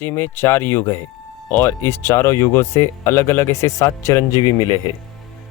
सृष्टि में 4 युग है और इस चारों युगों से अलग अलग ऐसे 7 चिरंजीवी मिले हैं।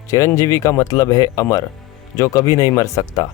चिरंजीवी का मतलब है अमर, जो कभी नहीं मर सकता।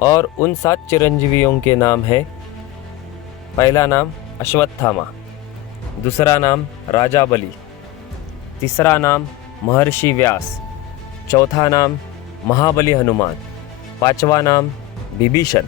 और उन 7 चिरंजीवियों के नाम है, पहला नाम अश्वत्थामा, दूसरा नाम राजा बलि, तीसरा नाम महर्षि व्यास, चौथा नाम महाबली हनुमान, पांचवा नाम विभीषण,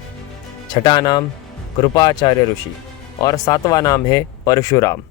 छठा नाम कृपाचार्य ऋषि और सातवां नाम है परशुराम।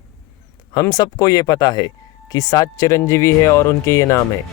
हम सबको ये पता है कि 7 चिरंजीवी है और उनके ये नाम है,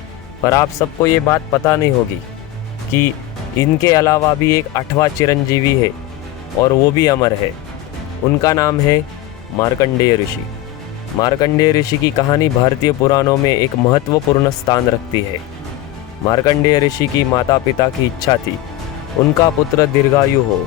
पर आप सबको ये बात पता नहीं होगी कि इनके अलावा भी एक 8वां चिरंजीवी है और वो भी अमर है। उनका नाम है मार्कंडेय ऋषि। मार्कंडेय ऋषि की कहानी भारतीय पुराणों में एक महत्वपूर्ण स्थान रखती है। मार्कंडेय ऋषि की माता पिता की इच्छा थी उनका पुत्र दीर्घायु हो,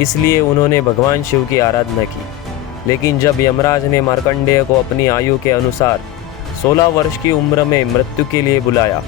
इसलिए उन्होंने भगवान शिव की आराधना की। लेकिन जब यमराज ने मार्कंडेय को अपनी आयु के अनुसार 16 वर्ष की उम्र में मृत्यु के लिए बुलाया,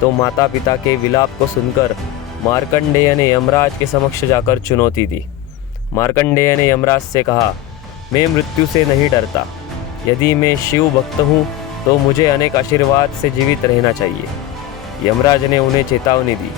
तो माता पिता के विलाप को सुनकर मार्कंडेय ने यमराज के समक्ष जाकर चुनौती दी। मार्कंडेय ने यमराज से कहा, मैं मृत्यु से नहीं डरता। यदि मैं शिव भक्त हूँ तो मुझे अनेक आशीर्वाद से जीवित रहना चाहिए। यमराज ने उन्हें चेतावनी दी,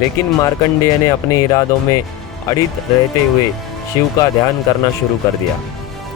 लेकिन मार्कंडेय ने अपने इरादों में अड़िग रहते हुए शिव का ध्यान करना शुरू कर दिया।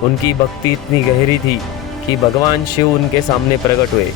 उनकी भक्ति इतनी गहरी थी कि भगवान शिव उनके सामने प्रकट हुए।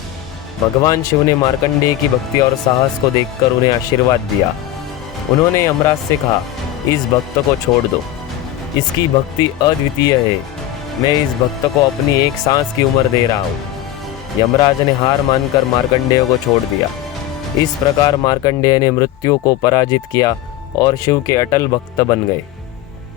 भगवान शिव ने मार्कंडेय की भक्ति और साहस को देखकर उन्हें आशीर्वाद दिया। उन्होंने यमराज से कहा, इस भक्त को छोड़ दो, इसकी भक्ति अद्वितीय है। मैं इस भक्त को अपनी एक सांस की उम्र दे रहा हूँ। यमराज ने हार मानकर मार्कंडेय को छोड़ दिया। इस प्रकार मार्कंडेय ने मृत्यु को पराजित किया और शिव के अटल भक्त बन गए।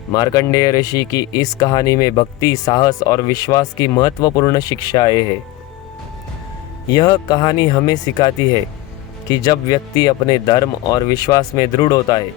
मार्कंडेय ऋषि की इस कहानी में भक्ति, साहस और विश्वास की महत्वपूर्ण शिक्षाएं हैं। यह कहानी हमें सिखाती है कि जब व्यक्ति अपने धर्म और विश्वास में दृढ़ होता है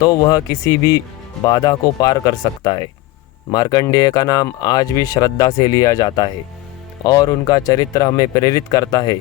तो वह किसी भी बाधा को पार कर सकता है। मार्कंडेय का नाम आज भी श्रद्धा से लिया जाता है और उनका चरित्र हमें प्रेरित करता है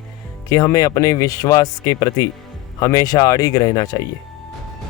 कि हमें अपने विश्वास के प्रति हमेशा अड़िग रहना चाहिए।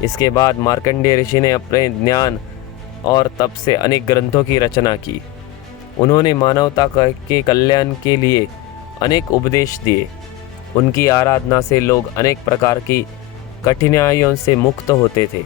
इसके बाद मार्कंडेय ऋषि ने अपने ज्ञान और तप से अनेक ग्रंथों की रचना की। उन्होंने मानवता के कल्याण के लिए अनेक उपदेश दिए। उनकी आराधना से लोग अनेक प्रकार की कठिनाइयों से मुक्त होते थे।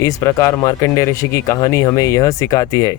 इस प्रकार मार्कंडेय ऋषि की कहानी हमें यह सिखाती है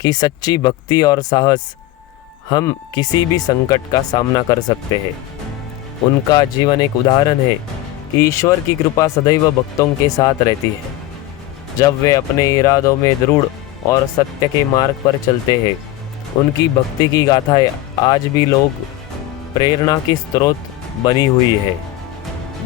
कि सच्ची भक्ति और साहस हम किसी भी संकट का सामना कर सकते हैं। उनका जीवन एक उदाहरण है कि ईश्वर की कृपा सदैव भक्तों के साथ रहती है। जब वे अपने इरादों में दृढ़ और सत्य के मार्ग पर चलते हैं, उनकी भक्ति की गाथाएं आज भी लोग प्रेरणा की स्रोत बनी हुई है।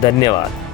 धन्यवाद।